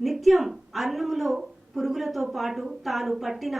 నిత్యం అన్నములో పురుగులతో పాటు తాను పట్టిన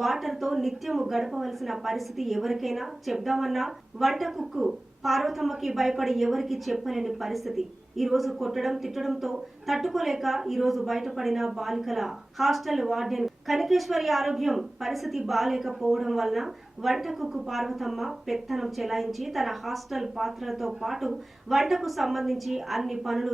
వాటర్తో నిత్యము గడపవలసిన పరిస్థితి ఎవరికైనా చెప్దామన్నా వంట కుక్కు పార్వతమ్మకి భయపడి ఎవరికి చెప్పలేని పరిస్థితి. ఈ రోజు కొట్టడం తిట్టడంతో తట్టుకోలేక ఈ రోజు బయటపడిన బాలికల హాస్టల్ వార్డెన్ కనకేశ్వరి ఆరోగ్యం పరిస్థితి బాలేకపోవడం వలన వంట కుక్కు పార్వతమ్మ పెత్తనం చెలాయించి తన హాస్టల్ పాత్రలతో పాటు వంటకు సంబంధించి అన్ని పనులు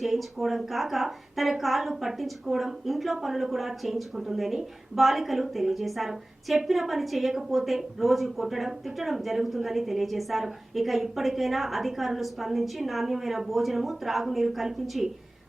చేయించుకోవడం కాక తన కాళ్ళు పట్టించుకోవడం ఇంట్లో పనులు కూడా చేయించుకుంటుందని బాలికలు తెలియజేశారు. చెప్పిన పని చేయకపోతే రోజు కొట్టడం తిట్టడం జరుగుతుందని తెలియజేశారు. ఇక ఇప్పటికైనా అధికారులు స్పందించి నాణ్యమైన భోజనము త్రాగునీరు కల్పించి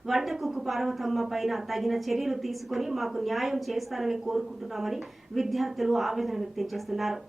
వంట కుక్కు పార్వతమ్మ పైన తగిన చర్యలు తీసుకొని మాకు న్యాయం చేస్తారని కోరుకుంటున్నామని విద్యార్థులు ఆవేదన వ్యక్తం చేస్తున్నారు.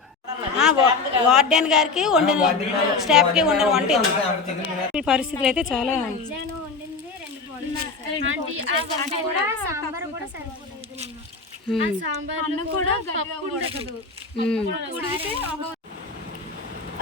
వార్డెన్ గారికి వండిన స్టాఫ్ కి వండిన వంట పరిస్థితులు అయితే చాలా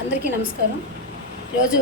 అందరికీ నమస్కారం. ఈరోజు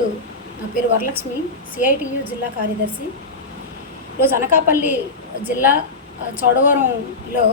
నా పేరు వరలక్ష్మి, సిఐటియు జిల్లా కార్యదర్శి. ఈరోజు అనకాపల్లి జిల్లా చౌడవరంలో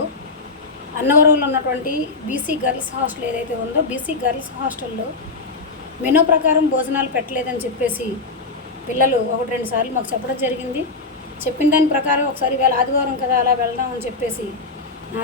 అన్నవరంలో ఉన్నటువంటి బీసీ గర్ల్స్ హాస్టల్ ఏదైతే ఉందో బీసీ గర్ల్స్ హాస్టల్లో మెనూ ప్రకారం భోజనాలు పెట్టలేదని చెప్పేసి పిల్లలు 1-2 సార్లు మాకు చెప్పడం జరిగింది. చెప్పిన దాని ప్రకారం ఒకసారి వేళ ఆదివారం కదా అలా వెళ్దాం అని చెప్పేసి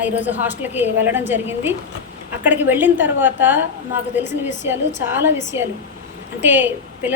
ఈరోజు హాస్టల్కి వెళ్ళడం జరిగింది. అక్కడికి వెళ్ళిన తర్వాత మాకు తెలిసిన విషయాలు చాలా విషయాలు అంటే